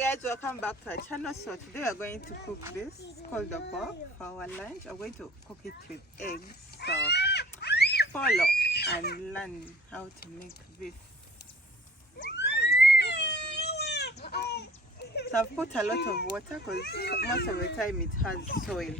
guys, welcome back to our channel. So today we're going to cook this. It's called the pork for our lunch. I'm going to cook it with eggs. So follow and learn how to make this. So I've put a lot of water because most of the time it has soil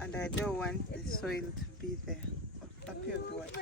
and I don't want the soil to be there. Up here the water.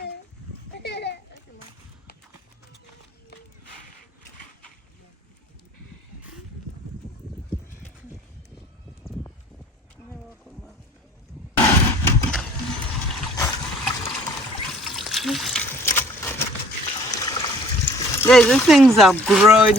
Guys, these things are grown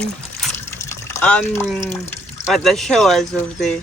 at the shores of the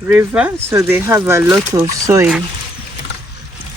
river, so they have a lot of soil.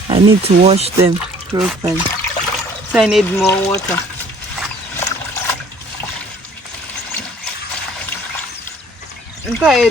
I need to wash them properly, so I need more water.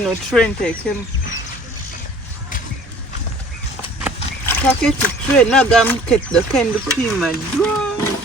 No train take him. Take to train. Now gam get the kind of pima.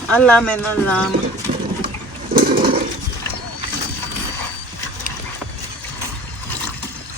Alarm and alarm.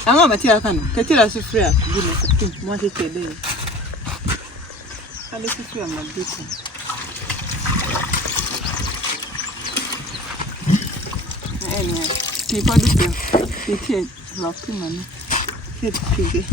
I'm going to tell you, Katila Sufria, give me what it is. I listen to you, my beauty. Anyway, people do it, lucky money. It's piggy.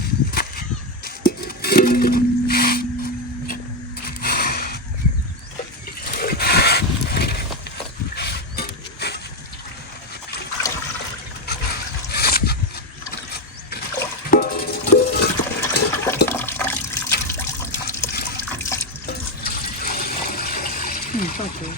Okay.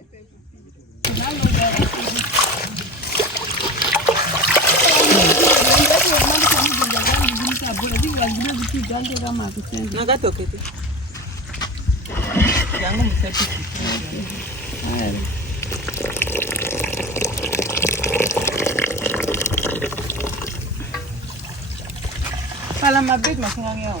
Fala ma big ma kinga ngeo.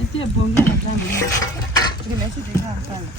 Eti bonga na kama. Gimesi dika sana.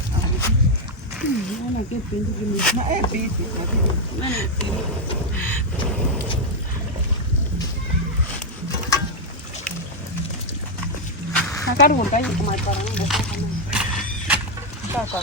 Ana ke pendi gimesi. Na bisi. Mana Nakaru mbai kumatara ngo sana. Kaka.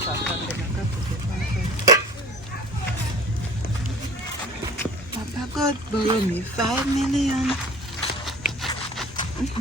Papa God borrow me 5 million.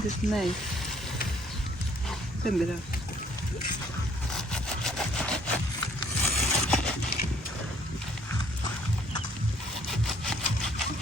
This knife. Send it up.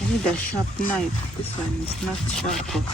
I need a sharp knife. This one is not sharp.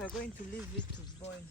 we're going to leave it to boil.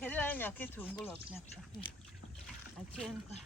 Hela kitunguu hapa. Achemka.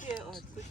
Here or put it.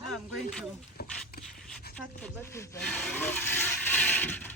Now I'm going to cut the potatoes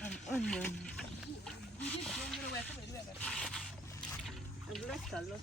and onions. I've lost a lot of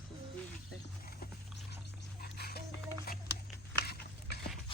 things.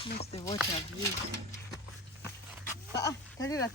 That's the water I've used. Tell you that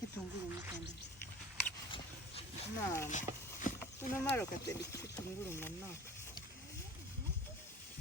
kitunguu mkanda. Mama, unamaro kateli kitunguu mama.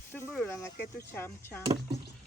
Kitunguu la maketu cham.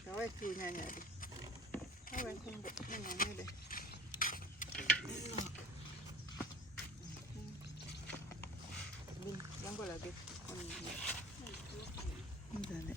Kawe tu nyanya de. Kawe kumbe nyanya de. Yango la get. Ndane.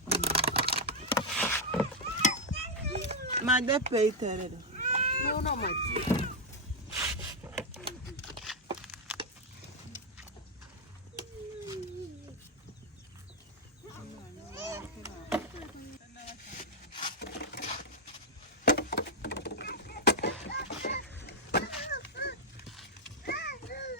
Made peitere. No, my dear.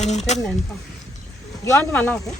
Internet. You want one okay?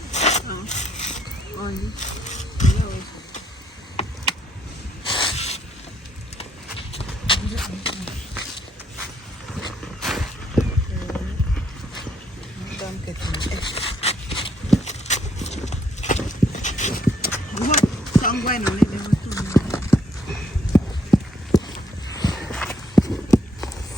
Oh,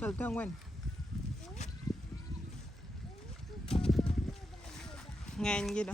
Kagang wan. Ngan gitu.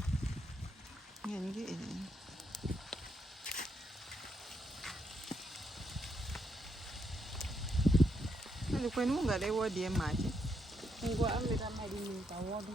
Ngan gitu. When munga they were dear magic. Ngo amita maji ni kawodo.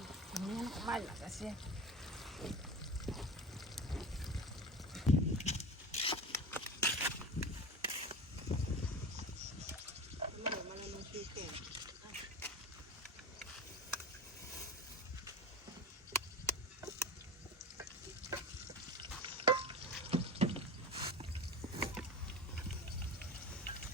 Ni maji sasa.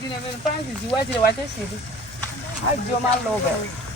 Dina men pansi ziwaje wache sidi. Ajo malobe.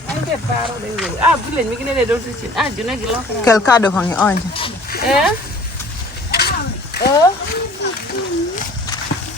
Ande paro de we. Bule mi kine de do sisi. Ajo na gilo. Kel kado hangi onje.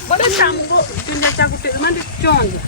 Bodo chambo tunja chakute mandi chondi.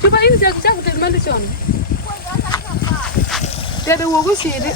Chupa ini chakute mandi chondi. Dede wogo sidi.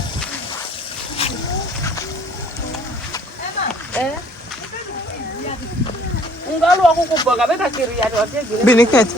Ungalu aku kuboga beta kiri ya wate gile. Biniket.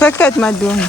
Paket maduni.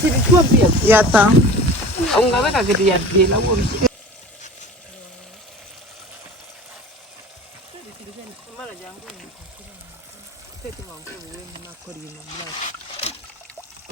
Sidi tua pia. Yata. Unga beta kiri ya gila wo. Mara jangu ni kete mambo wewe na kori na mla.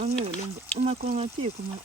Onge lengo. Umakonga tie kuma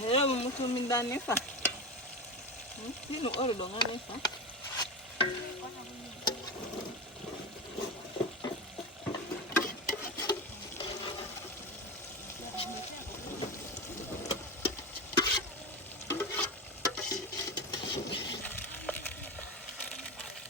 Hello, mtu mindani fa. Nino oro dongane fa.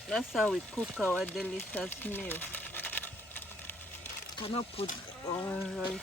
That's how we cook our delicious meal. Cannot put oil.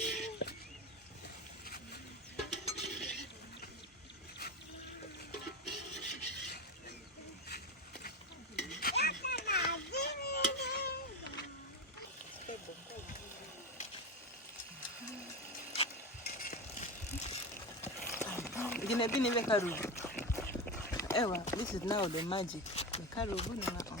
Ewa, this is now the magic. The karubu na on.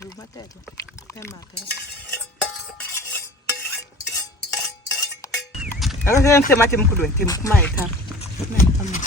Rumatero. Pematero. Akasema msema timu kudwe, timu kumai ta. Kama.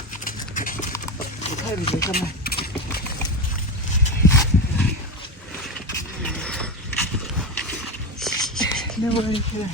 Karubu kama. Never really.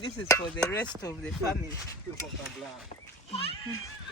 This is for the rest of the family.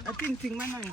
I think man.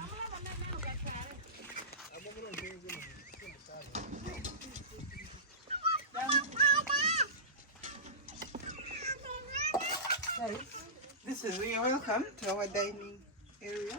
This is welcome to our dining area.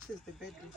This is the bedroom.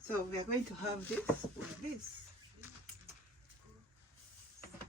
So we are going to have this with this.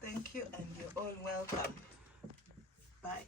Thank you, and you're all welcome. Bye.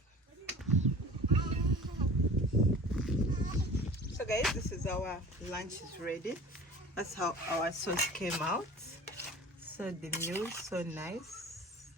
So guys, this is our lunch is ready. That's how our sauce came out. So demure, so nice.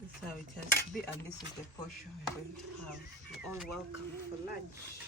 This is how it has to be, and this is the portion we're going to have. You're all welcome for lunch.